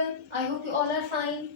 everyone. I hope you all are fine.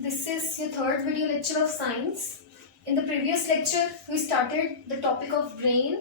This is your third video lecture of science. In the previous lecture, we started the topic of brain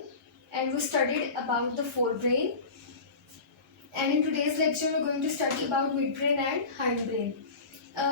and we studied about the forebrain. And in today's lecture, we're going to study about midbrain and hindbrain.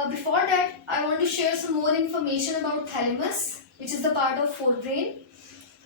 Before that, I want to share some more information about thalamus, which is the part of forebrain.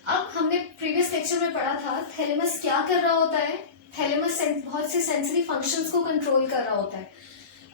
अब हमने previous lecture में पढ़ा था thalamus क्या कर रहा होता है. थैलेमस बहुत से सेंसरी फंक्शंस को कंट्रोल कर रहा होता है.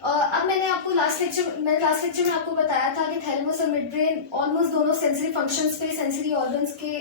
अब मैंने लास्ट लेक्चर में आपको बताया था कि थैलेमस और मिड ब्रेन ऑलमोस्ट दोनों सेंसरी फंक्शंस पे, सेंसरी ऑर्गन्स के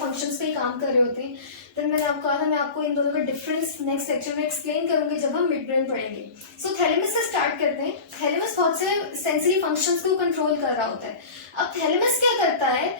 फंक्शंस पे ही काम कर रहे होते हैं. फिर मैंने आपको कहा था मैं आपको इन दोनों का डिफरेंस नेक्स्ट लेक्चर में एक्सप्लेन करूंगी जब हम मिड ब्रेन पढ़ेंगे. सो थैलेमस से स्टार्ट करते हैं. थैलेमस बहुत से सेंसरी फंक्शंस को कंट्रोल कर रहा होता है. अब थैलेमस क्या करता है,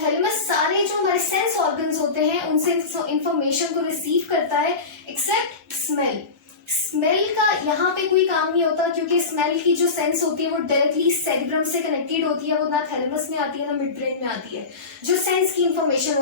थैलेमस सारे जो हमारे सेंस ऑर्गन्स होते हैं उनसे इंफॉर्मेशन को रिसीव करता है एक्सेप्ट स्मेल. स्मेल का यहाँ पे कोई काम नहीं होता क्योंकि स्मेल की जो सेंस होती है वो डायरेक्टली सेरिब्रम से कनेक्टेड होती है. वो ना थैलेमस में आती है ना मिड ब्रेन में आती है. जो सेंस की इंफॉर्मेशन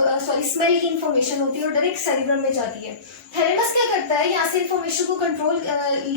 स्मेल की इंफॉर्मेशन होती है वो डायरेक्ट सेरिब्रम में जाती है. थैलेमस क्या करता है, यहाँ से इंफॉर्मेशन को कंट्रोल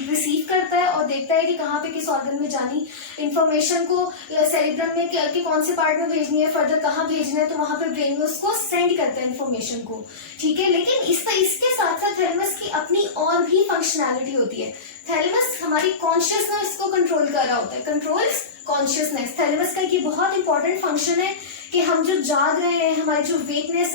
रिसीव करता है और देखता है कि कहाँ पे किस ऑर्गन में जानी इंफॉर्मेशन को, सेरिब्रम में कि कौन से पार्ट में भेजनी है, फर्दर कहाँ भेजना है, तो वहां पे ब्रेन में उसको सेंड करता है इंफॉर्मेशन को. ठीक है, लेकिन इसके साथ साथ थैलेमस की अपनी और भी फंक्शनैलिटी होती है. थैलेमस हमारी कॉन्शियसनेस को कंट्रोल कर रहा होता है, कंट्रोल्स कॉन्शियसनेस. थैलेमस का ये बहुत इंपॉर्टेंट फंक्शन है कि हम जो जाग रहे हैं, हमारी जो वेकनेस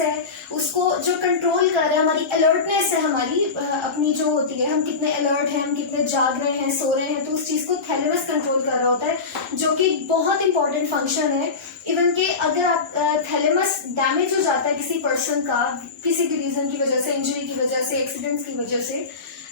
है उसको जो कंट्रोल कर रहे हैं, हमारी अलर्टनेस है हमारी अपनी जो होती है, हम कितने अलर्ट हैं, हम कितने जाग रहे हैं, सो रहे हैं, तो उस चीज को थैलेमस कंट्रोल कर रहा होता है, जो कि बहुत इंपॉर्टेंट फंक्शन है. इवन के अगर आप थैलेमस डैमेज हो जाता है किसी पर्सन का किसी भी रीजन की वजह से, इंजरी की वजह से, एक्सीडेंट्स की वजह से,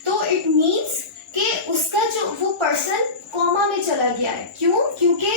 तो इट मीन्स कि उसका जो वो पर्सन कोमा में चला गया है. क्यों? क्योंकि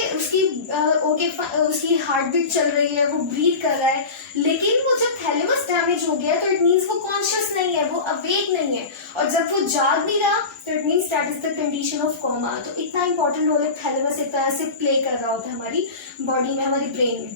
उसकी हार्ट बीट चल रही है, वो ब्रीथ कर रहा है, लेकिन वो जब थैलेमस डैमेज हो गया तो इट मीन्स वो कॉन्शियस नहीं है, वो अवेक नहीं है, और जब वो जाग नहीं रहा तो it means that is the condition of coma. तो इतना इंपॉर्टेंट रोल थैलेमस एक तरह से प्ले कर रहा होता है हमारी बॉडी में, हमारी ब्रेन में.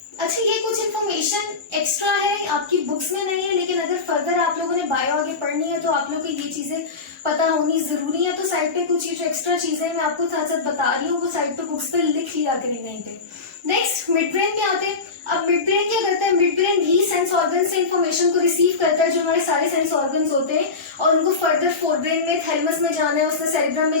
अच्छा, ये कुछ इन्फॉर्मेशन एक्स्ट्रा है, आपकी बुक्स में नहीं है, लेकिन अगर फर्दर आप लोगों ने बायो आगे पढ़नी है तो आप लोग को ये चीजें पता होनी जरूरी है. तो साइड पे कुछ जो एक्स्ट्रा चीजें मैं आपको साथ साथ बता रही हूँ वो साइड पे बुक्स पे लिख लिया करें नहीं पे. नेक्स्ट मिड ब्रेन पे आते हैं. अब मिड ब्रेन क्या करता है, मिड ब्रेन भी सेंस ऑर्गन से इंफॉर्मेशन को रिसीव करता है, जो हमारे सारे सेंस ऑर्गन्स होते हैं, और उनको फर्दर फोरब्रेन में, थैलेमस में जाना है, उसने सेरिब्रम में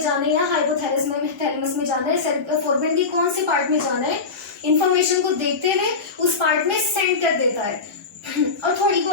जाना है या हाइपोथैलेमस में जाना है, फोरब्रेन की कौन से पार्ट में जाना है, इंफॉर्मेशन को देखते हुए उस पार्ट में सेंड कर देता है. और थोड़ी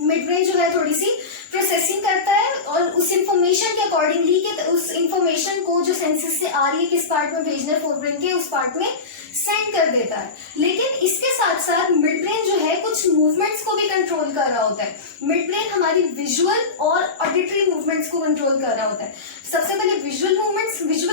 मिड ब्रेन जो है थोड़ी सी प्रोसेसिंग करता है और उस इंफॉर्मेशन के अकॉर्डिंगली कि उस इंफॉर्मेशन को जो सेंसेस से आ रही है किस पार्ट में भेजना है फोरब्रेन के, उस पार्ट में सेंड कर देता है. लेकिन इसके साथ साथ मिड ब्रेन जो है कुछ मूवमेंट्स को भी कंट्रोल कर रहा होता है. मिड ब्रेन हमारी विजुअल और ऑडिटरी मूवमेंट्स को कंट्रोल कर रहा होता है. सबसे पहले विजुअल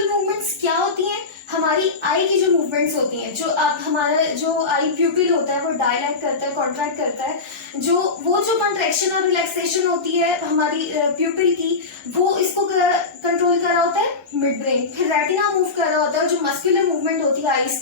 मूवमेंट्स क्या होती हैं, हमारी आई की जो मूवमेंट्स होती हैं, जो आप हमारा जो आई प्यूपिल होता है वो डायलैट करता है, कॉन्ट्रैक्ट करता है, जो कॉन्ट्रैक्शन और रिलैक्सेशन होती है हमारी प्यूपिल की, वो इसको कंट्रोल कर रहा होता है मिड ब्रेन. फिर रेटिना मूव कर रहा होता है, जो मस्कुलर मूवमेंट होती है आइस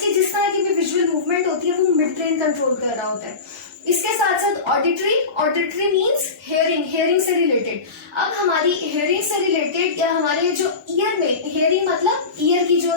की जिस तरह की भी विजुअल मूवमेंट होती है वो मिड ब्रेन कंट्रोल कर रहा होता है. इसके साथ साथ ऑडिटरी मीन्स हेयरिंग से रिलेटेड. अब हमारी हेयरिंग से रिलेटेड या हमारे जो ईयर में, हेयरिंग मतलब ईयर की जो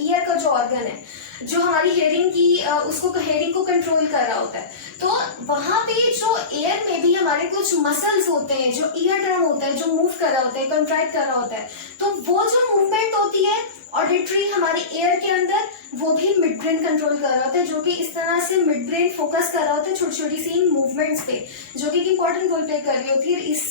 ईयर का जो ऑर्गन है जो हमारी हेयरिंग को कंट्रोल कर रहा होता है, तो वहां पे जो एयर में भी हमारे कुछ मसल्स होते हैं, जो ईयर ड्रम होता है जो मूव कर रहा होता है, कंट्रैक्ट कर रहा होता है, तो वो जो मूवमेंट होती है ऑडिटरी हमारे एयर के अंदर, वो भी मिड ब्रेन कंट्रोल कर रहा होता है, जो कि इस तरह से मिड ब्रेन फोकस कर रहा होता है छोटी छोटी सी मूवमेंट्स पे, जो कि एक इंपॉर्टेंट रोल प्ले कर रही होती है इस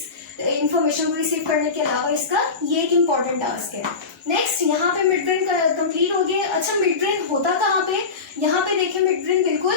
इंफॉर्मेशन को रिसीव करने के अलावा. इसका ये एक इंपॉर्टेंट टास्क है. नेक्स्ट, यहाँ पे मिड ब्रेन कंप्लीट हो गया. अच्छा, मिड ब्रेन होता कहाँ पे, यहाँ पे देखिए मिड ब्रेन बिल्कुल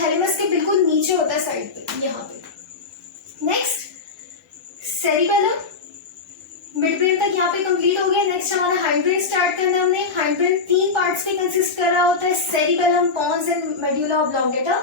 थैलेमस के बिल्कुल नीचे होता है, साइड पे यहाँ पे. नेक्स्ट सेरिबेलम, मिड ब्रेन तक यहाँ पे कंप्लीट हो गया. नेक्स्ट हमारा हाइंड ब्रेन स्टार्ट करना है हमने. हाइंड ब्रेन 3 पार्ट्स पे कंसिस्ट कर रहा होता है, cerebellum, pons and medulla oblongata.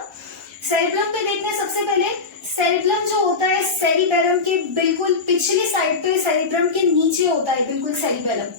Cerebellum पे देखते हैं. सबसे पहले सेरिबेलम जो होता है सेरिबेलम के बिल्कुल पिछली साइड पे, सेरिब्रम के नीचे होता है बिल्कुल सेरिबेलम.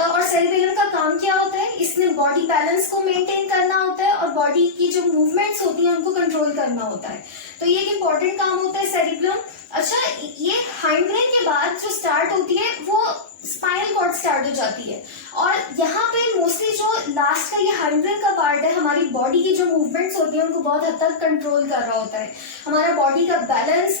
और सेरिबेलम का काम क्या होता है, इसने बॉडी बैलेंस को मेंटेन करना होता है और बॉडी की जो मूवमेंट्स होती हैं उनको कंट्रोल करना होता है। तो ये एक इम्पॉर्टेंट काम होता है सेरिबेलम। अच्छा, ये हाइंड ब्रेन के बाद जो स्टार्ट होती है वो स्पाइनल कॉर्ड स्टार्ट हो जाती है, और यहाँ पे मोस्टली जो लास्ट का ये हाइंड ब्रेन का पार्ट है हमारी बॉडी की जो मूवमेंट्स होती है उनको बहुत हद तक कंट्रोल कर रहा होता है। हमारा बॉडी का बैलेंस,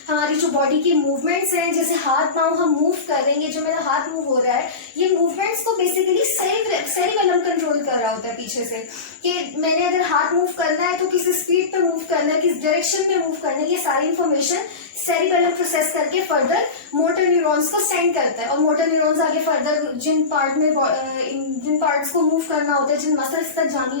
हमारी जो बॉडी की मूवमेंट्स हैं, जैसे हाथ पांव हम मूव कर रहे हैं, जो मेरा हाथ मूव हो रहा है, ये मूवमेंट्स को बेसिकली सेरिबेलम कंट्रोल कर रहा होता है पीछे से, कि मैंने अगर हाथ मूव करना है तो किस स्पीड पे मूव करना है, किस डायरेक्शन में मूव करना है, ये सारी इंफॉर्मेशन सेरिबेलम प्रोसेस करके फर्दर मोटर न्यूरॉन्स को सेंड करता है, और मोटर न्यूरॉन्स आगे फर्दर जिन पार्ट्स को मूव करना होता है, जिन मसल्स तक जानी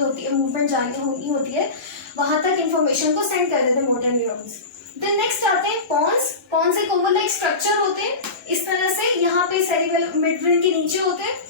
होती है, मूवमेंट जानी होती है, वहां तक इंफॉर्मेशन को सेंड कर देते हैं मोटर न्यूरॉन्स। देन नेक्स्ट आते हैं पॉन्स। पॉन्स एक ओवल लाइक स्ट्रक्चर होते हैं इस तरह से, यहाँ पे सेरिबेलम मिड ब्रेन के नीचे होते हैं।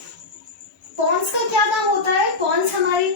पॉन्स का क्या काम होता है, पॉन्स हमारी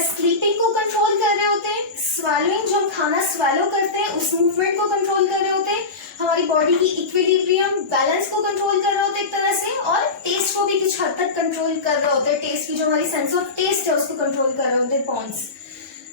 स्लीपिंग को कंट्रोल कर रहे होते हैं, स्वेलोइंग, जो हम खाना स्वेलो करते हैं उस मूवमेंट को कंट्रोल कर रहे होते हैं, हमारी बॉडी की इक्विलिब्रियम बैलेंस को कंट्रोल कर रहे होते हैं एक तरह से, और टेस्ट को भी कुछ हद तक कंट्रोल कर रहे होते हैं, टेस्ट की जो हमारी सेंस ऑफ टेस्ट है उसको कंट्रोल कर रहे होते हैं pons.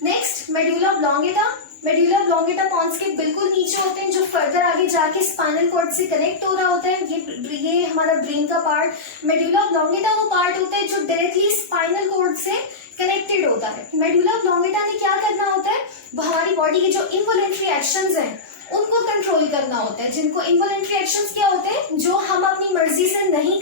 Next medulla oblongata. Medulla oblongata pons के बिल्कुल नीचे होते हैं, जो फर्दर आगे जाके स्पाइनल कॉर्ड से कनेक्ट हो रहा होता है। ये हमारा ब्रेन का पार्ट। मेडुला ऑब्लोंगेटा वो पार्ट होता है जो डायरेक्टली स्पाइनल कॉर्ड से कनेक्टेड होता है। मेडुला ऑब्लोंगेटा ने क्या करना होता है, हमारी बॉडी के जो इनवॉलेंट्री एक्शंस हैं उनको कंट्रोल करना होता है। जिनको इनवॉलेंट्री एक्शंस क्या होते हैं, जो हम अपनी मर्जी से नहीं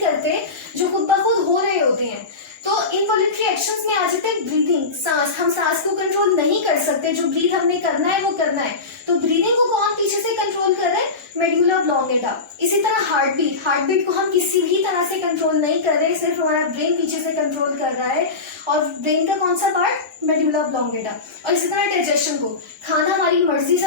करते, जो खुद ब खुद हो रहे होते हैं। तो इनवॉलेंट्री एक्शंस में आ जाते हैं ब्रीदिंग, सांस। हम सांस को कंट्रोल नहीं कर सकते, जो ब्रीथ हमने करना है वो करना है। तो ब्रीदिंग को कौन पीछे से कंट्रोल कर रहा है, मेडुला ऑब्लोंगेटा। इसी तरह हार्ट बीट, हार्ट बीट को हम किसी भी तरह से कंट्रोल नहीं कर रहे, सिर्फ हमारा ब्रेन पीछे से कंट्रोल कर रहा है। और ब्रेन का कौन सा पार्ट, मेडुला ऑब्लोंगेटा। और इसी तरह डाइजेशन को, खाना हमारी मर्जी से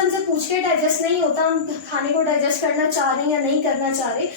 हमसे पूछ के डाइजेस्ट नहीं होता, हम खाने को डाइजेस्ट करना चाह रहे हैं या नहीं करना चाह रहे।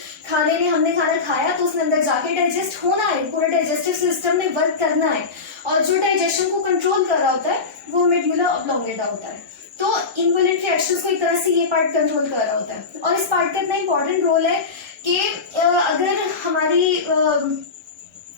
हमने खाना खाया तो उसने अंदर जाके डाइजेस्ट होना है, पूरा डाइजेस्टिव सिस्टम ने वर्क करना है, और जो डाइजेशन को कंट्रोल कर रहा होता है वो मेडुला ऑब्लोंगेटा होता है। तो इनवॉलेंट्री एक्शंस को एक तरह से ये पार्ट कंट्रोल कर रहा होता है। और इस पार्ट का इतना इंपॉर्टेंट रोल है कि अगर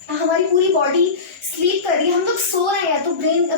हमारी पूरी बॉडी स्लीप कर रही है, हम लोग सो रहे हैं, तो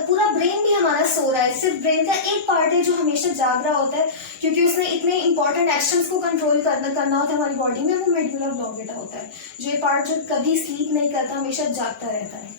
पूरा ब्रेन भी हमारा सो रहा है। सिर्फ ब्रेन का एक पार्ट है जो हमेशा जाग रहा होता है, क्योंकि उसने इतने इंपॉर्टेंट एक्शंस को कंट्रोल करना होता है हमारी बॉडी में, वो मेडुला ऑब्लोंगेटा होता है। जो ये पार्ट जो कभी स्लीप नहीं करता, हमेशा जागता रहता है।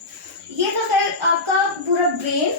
ये था खैर आपका पूरा ब्रेन।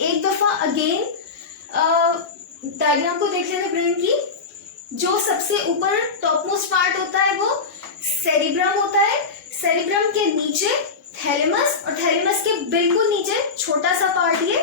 एक दफा अगेन डायग्राम को देख लेते ब्रेन की। जो सबसे ऊपर टॉप मोस्ट पार्ट होता है वो सेरिब्रम होता है। सेरिब्रम के नीचे थैलेमस, और थैलेमस के बिल्कुल नीचे छोटा सा पार्ट ये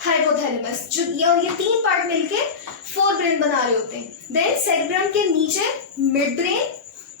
हाइपोथैलेमस। जो ये तीन पार्ट मिलके फोर ब्रेन बना रहे होते हैं। देन सेरिब्रम के नीचे mid brain,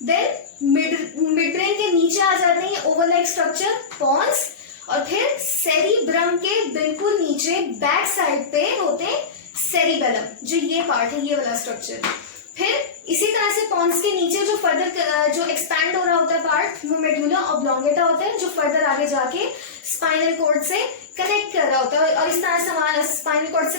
then mid brain के नीचे आ जाते हैं ये ओवल लाइक स्ट्रक्चर पॉन्स, और फिर सेरिब्रम के बिल्कुल नीचे बैक साइड पे होते हैं सेरिबेलम, जो ये पार्ट है, ये वाला स्ट्रक्चर। फिर इसी तरह से पॉन्स के नीचे जो फर्दर जो एक्सपैंड हो रहा होता है पार्ट, वो मेडुला ऑब्लोंगेटा होता है, जो फर्दर आगे जाके स्पाइनल कॉर्ड से कनेक्ट कर रहा होता है, और इस तरह से हमारा स्पाइनल कॉर्ड से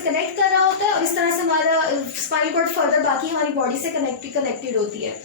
कनेक्ट कर रहा होता है, और इस तरह से हमारा स्पाइनल कॉर्ड फर्दर बाकी हमारी बॉडी से कनेक्टेड होती है।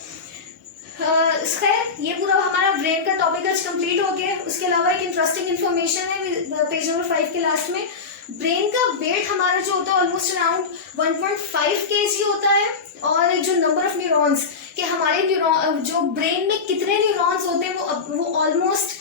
खैर ये पूरा हमारा ब्रेन का टॉपिक आज कंप्लीट हो गया। उसके अलावा एक इंटरेस्टिंग इन्फॉर्मेशन है पेज नंबर 5 के लास्ट में। ब्रेन का वेट हमारा जो होता है ऑलमोस्ट अराउंड 1.5 kg होता है, और जो नंबर ऑफ न्यूरॉन्स कि हमारे जो ब्रेन में कितने न्यूरॉन्स होते हैं वो ऑलमोस्ट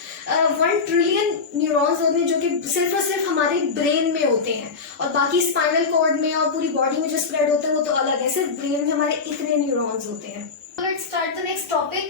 1 ट्रिलियन न्यूरॉन्स होते हैं, जो कि सिर्फ और सिर्फ हमारे ब्रेन में होते हैं, और बाकी स्पाइनल कॉर्ड में और पूरी बॉडी में जो स्प्रेड होते हैं वो तो अलग है। सिर्फ ब्रेन में हमारे इतने न्यूरॉन्स होते हैं। Let's start the next topic.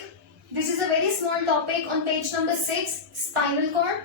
This is a very small topic on page number 6, spinal cord.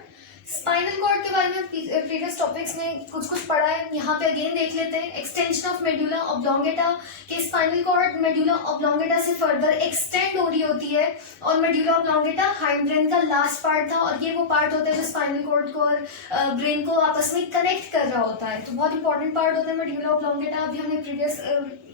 Spinal cord के बारे में प्रीवियस टॉपिक्स में कुछ पढ़ा है, यहाँ पे अगेन देख लेते हैं। एक्सटेंशन ऑफ मेडुला ऑब्लोंगेटा के स्पाइनल कॉर्ड मेडुला ऑब्लोंगेटा से फर्दर एक्सटेंड हो रही होती है, और मेडुला ऑब्लोंगेटा हाइंड ब्रेन का लास्ट पार्ट था, और ये वो पार्ट होता है जो स्पाइनल कॉर्ड को और ब्रेन को आपस में कनेक्ट कर रहा होता है। तो बहुत इंपॉर्टेंट पार्ट होता है मेडुला ऑब्लोंगेटा, अभी हमने प्रीवियस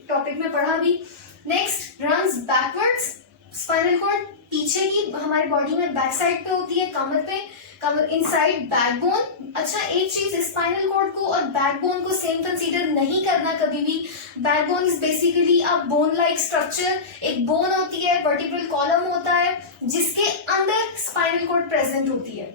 टॉपिक में पढ़ा भी। Next runs backwards. Spinal cord पीछे की हमारी बॉडी में बैक साइड पे होती है, कमर पे। Inside backbone. अच्छा, एक चीज, स्पाइनल कॉर्ड को और बैकबोन को सेम कंसीडर नहीं करना कभी भी। Backbone is basically a bone like structure. एक बोन होती है, वर्टिब्रल कॉलम होता है जिसके अंदर स्पाइनल कॉर्ड प्रेजेंट होती है,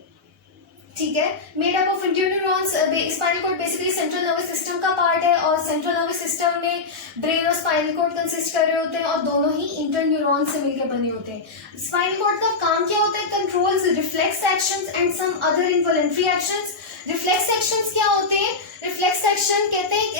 ठीक है, made up of interneurons. Spinal cord basically central nervous system का पार्ट है और सेंट्रल नर्वस सिस्टम में ब्रेन और स्पाइनल कॉर्ड कंसिस्ट कर रहे होते हैं और दोनों ही इंटरन्यूरॉन से मिलकर बने होते हैं। स्पाइनल कॉर्ड का काम क्या होता है? Controls reflex actions and some other involuntary actions. Reflex actions क्या होते हैं? रिफ्लेक्स एक्शन कहते हैं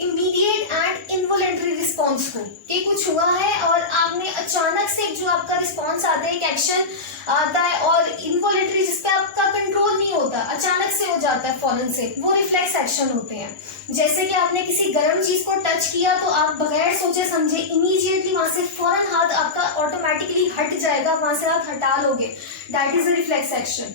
इमीडिएट एंड इनवॉलंटरी रिस्पॉन्स को, कि कुछ हुआ है और आपने अचानक से जो आपका रिस्पॉन्स आता है, एक एक्शन आता है और इनवॉलंटरी जिसपे आपका कंट्रोल नहीं होता, अचानक से हो जाता है फौरन से, वो रिफ्लेक्स एक्शन होते हैं। जैसे कि आपने किसी गर्म चीज को टच किया तो आप बगैर सोचे समझे इमीडिएटली वहां से फौरन हाथ आपका ऑटोमेटिकली हट जाएगा, वहां से हाथ हटा लोगे, that is a reflex action.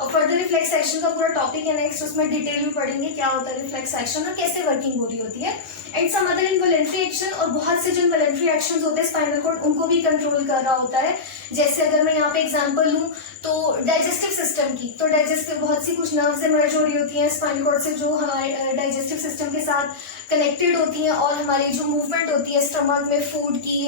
और फर्दर रिफ्लेक्स एक्शन का पूरा टॉपिक है नेक्स्ट, उसमें डिटेल में पढ़ेंगे क्या होता है रिफ्लेक्स एक्शन और कैसे वर्किंग हो रही होती है। And some other involuntary action, और बहुत से जो इनवॉलंटरी एक्शंस होते हैं स्पाइनल कॉर्ड उनको भी कंट्रोल कर रहा होता है। जैसे अगर मैं यहाँ पे एग्जांपल लूँ तो डाइजेस्टिव सिस्टम की, तो डाइजेस्टिव बहुत सी कुछ नर्व्स इमर्ज हो रही होती हैं स्पाइनल कॉर्ड से जो हमारे डाइजेस्टिव सिस्टम के साथ कनेक्टेड होती हैं, और हमारी जो मूवमेंट होती है स्टमक में फूड की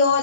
और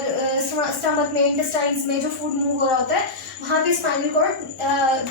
स्टमक में इंटेस्टाइन्स में जो फूड मूव हो रहा होता है वहाँ पे स्पाइनल कॉर्ड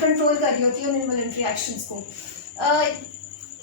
कंट्रोल कर रही होती है उन इनवॉलंटरी एक्शंस को।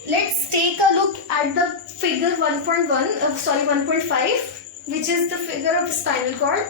Let's take a look at the figure 1.5 which is the figure of spinal cord.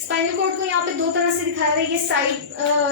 Spinal cord को यहाँ पे दो तरह से दिखाया हुआ है, ये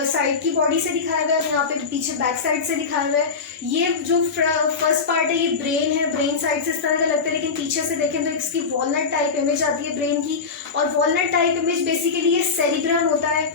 साइड की बॉडी से दिखाया हुआ है और यहाँ पे पीछे बैक साइड से दिखाया हुआ है। ये जो फर्स्ट पार्ट है ये ब्रेन है, ब्रेन साइड से इस तरह का लगता है, लेकिन पीछे से देखें तो इसकी वॉलनट टाइप इमेज आती है ब्रेन की, और वॉलनट टाइप इमेज बेसिकली ये सेरिब्रम होता है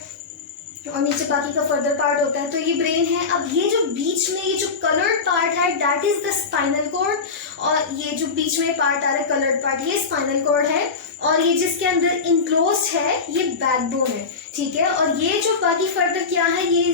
और नीचे बाकी का फर्दर पार्ट होता है। तो ये ब्रेन है। अब ये जो बीच में ये जो कलर्ड पार्ट है that is the spinal cord, और ये जो बीच में पार्ट आ रहा है कलर्ड पार्ट ये स्पाइनल कॉर्ड है, और ये जिसके अंदर इनक्लोज्ड है ये बैकबोन है, ठीक है। और ये जो बाकी फर्दर क्या है, ये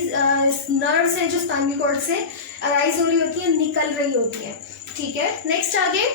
नर्व्स हैं जो स्पाइनल कॉर्ड से अराइज हो रही होती है, निकल रही होती है, ठीक है। नेक्स्ट आगे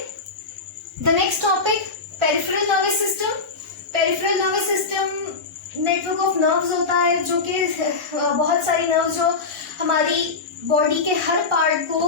the next topic peripheral nervous system. Peripheral nervous system network of nerves होता है जो कि बहुत सारी नर्व्स जो हमारी बॉडी के हर पार्ट को,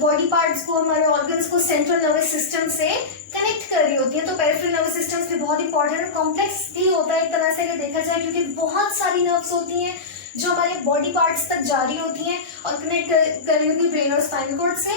बॉडी पार्ट्स को, हमारे ऑर्गन्स को सेंट्रल नर्वस सिस्टम से कनेक्ट कर रही होती है। तो पेरिफेरल नर्वस सिस्टम भी बहुत इंपॉर्टेंट और कॉम्प्लेक्स भी होता है एक तरह से अगर देखा जाए, क्योंकि बहुत सारी नर्व्स होती हैं जो हमारे बॉडी पार्ट्स तक जा रही होती हैं और कनेक्ट कर रही होती है ब्रेन और स्पाइनल कॉर्ड से।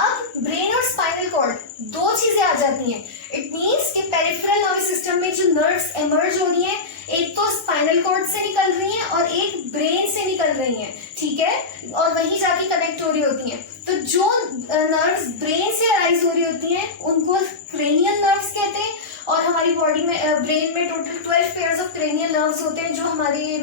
अब ब्रेन और स्पाइनल कॉर्ड दो चीजें आ जाती हैं। इट मीन्स कि पेरिफेरल नर्वस सिस्टम में जो नर्व्स इमर्ज हो रही हैं, एक तो स्पाइनल कॉर्ड से निकल रही हैं और एक ब्रेन से निकल रही हैं, ठीक है, और वहीं जाके कनेक्ट हो रही होती हैं। तो जो नर्व्स ब्रेन से अराइज हो रही होती हैं उनको क्रेनियल नर्व्स कहते हैं, और हमारी बॉडी में ब्रेन में total 12 pairs of cranial nerves होते हैं जो हमारे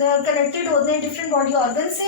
कनेक्टेड होते हैं डिफरेंट बॉडी ऑर्गन से।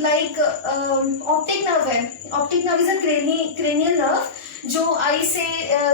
लाइक ऑप्टिक नर्व है, optic nerve is a cranial nerve जो आई से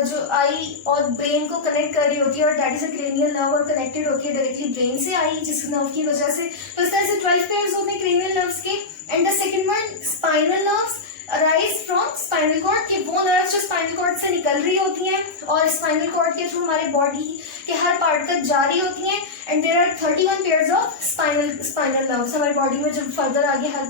जो आई और ब्रेन को कनेक्ट कर रही होती है, और that is a cranial nerve और कनेक्टेड होती है डायरेक्टली ब्रेन से आई जिस नर्व की वजह से। तो इस तरह से 12 पेयर्स होते हैं क्रेनियल नर्व्स के। And the second one spinal nerves arise from spinal cord, कि वो नर्व्स जो स्पाइनल कॉर्ड से निकल रही होती हैं और स्पाइनल कॉर्ड के थ्रू हमारे बॉडी के हर पार्ट तक जा रही होती हैं। And there are 31 pairs of spinal nerves हमारी बॉडी में जब फर्दर आगे हर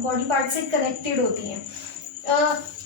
बॉडी पार्ट से कनेक्टेड होती हैं।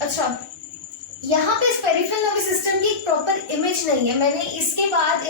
अच्छा, यहाँ पे इस पेरिफेरल नर्वस सिस्टम की प्रॉपर इमेज नहीं है। मैंने इसके बाद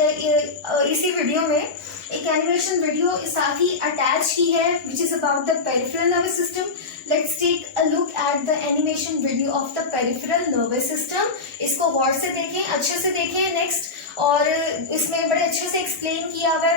इसी वीडियो में एक एनिमेशन वीडियो साथ ही अटैच की है which is about the peripheral nervous system. Let's take a look at the animation video of the peripheral nervous system. इसको गौर से देखें, अच्छे से देखें नेक्स्ट, और इसमें बड़े अच्छे से एक्सप्लेन किया हुआ है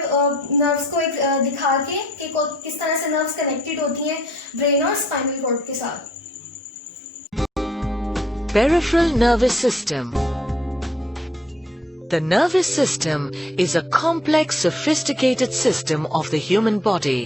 नर्व्स को एक दिखा के कि किस तरह से नर्व्स कनेक्टेड होती हैं ब्रेन और स्पाइनल कॉर्ड के साथ। Peripheral nervous system. The nervous system is a complex, sophisticated system of the human body.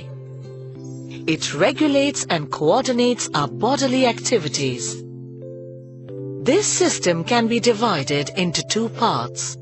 It regulates and coordinates our bodily activities. This system can be divided into two parts: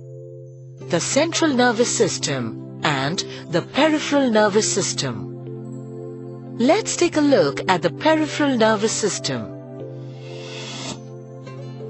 the central nervous system and the peripheral nervous system. Let's take a look at the peripheral nervous system.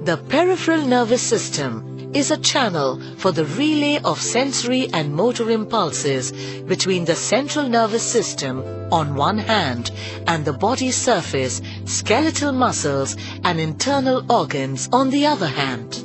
The peripheral nervous system is a channel for the relay of sensory and motor impulses between the central nervous system on one hand and the body surface, skeletal muscles and internal organs on the other hand.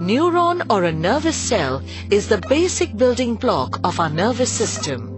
Neuron or a nervous cell is the basic building block of our nervous system.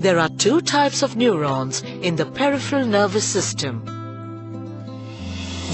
There are two types of neurons in the peripheral nervous system.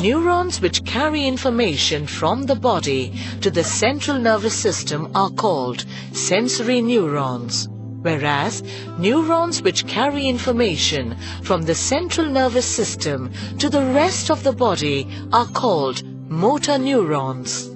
Neurons which carry information from the body to the central nervous system are called sensory neurons, whereas neurons which carry information from the central nervous system to the rest of the body are called motor neurons.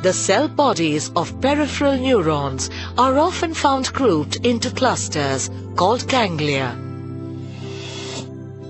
The cell bodies of peripheral neurons are often found grouped into clusters called ganglia.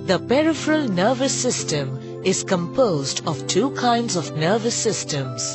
The peripheral nervous system is composed of two kinds of nervous systems.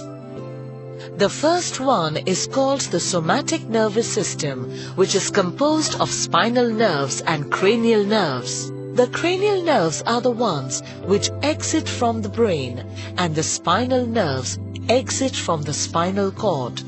The first one is called the somatic nervous system, which is composed of spinal nerves and cranial nerves. The cranial nerves are the ones which exit from the brain, and the spinal nerves exit from the spinal cord.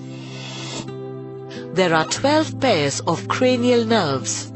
There are 12 pairs of cranial nerves.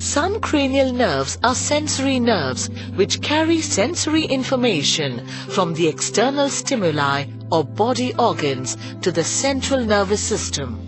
Some cranial nerves are sensory nerves which carry sensory information from the external stimuli or body organs to the central nervous system.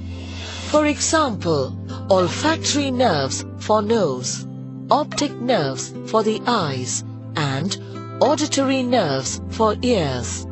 For example, olfactory nerves for nose, optic nerves for the eyes, and auditory nerves for ears.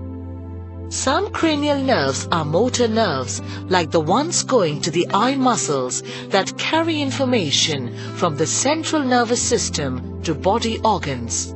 Some cranial nerves are motor nerves, like the ones going to the eye muscles that carry information from the central nervous system to body organs.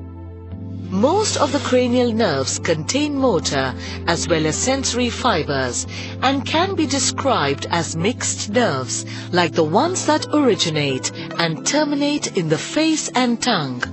Most of the cranial nerves contain motor as well as sensory fibers and can be described as mixed nerves, like the ones that originate and terminate in the face and tongue.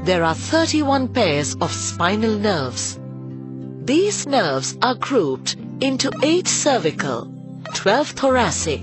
There are 31 pairs of spinal nerves. These nerves are grouped into 8 cervical, 12 thoracic,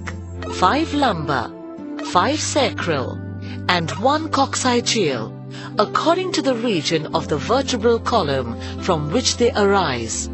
5 lumbar, 5 sacral, and 1 coccygeal, according to the region of the vertebral column from which they arise.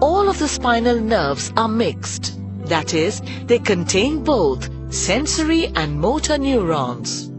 All of the spinal nerves are mixed, that is, they contain both sensory and motor neurons.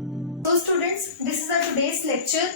So students, this is our today's lecture.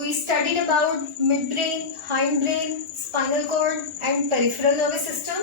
We studied about midbrain, hindbrain, spinal cord and peripheral nervous system.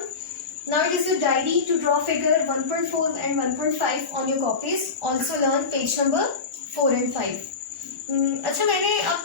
Now it is your diary to draw figure 1.4 and 1.5 on your copies. Also learn page number 4 and 5. अच्छा, मैंने अब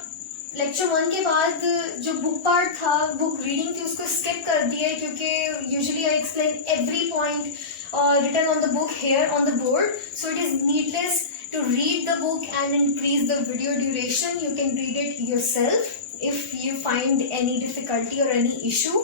lecture 1 के बाद जो book part था, book reading थी, उसको skip कर दिया है क्योंकि usually I explain every point written on the book here on the board, so it is needless to read the book and increase the video duration. You can read it yourself. If you find any difficulty or any issue,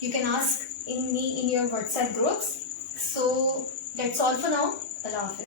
you can ask me in your WhatsApp groups. So that's all for now. Allah Hafiz.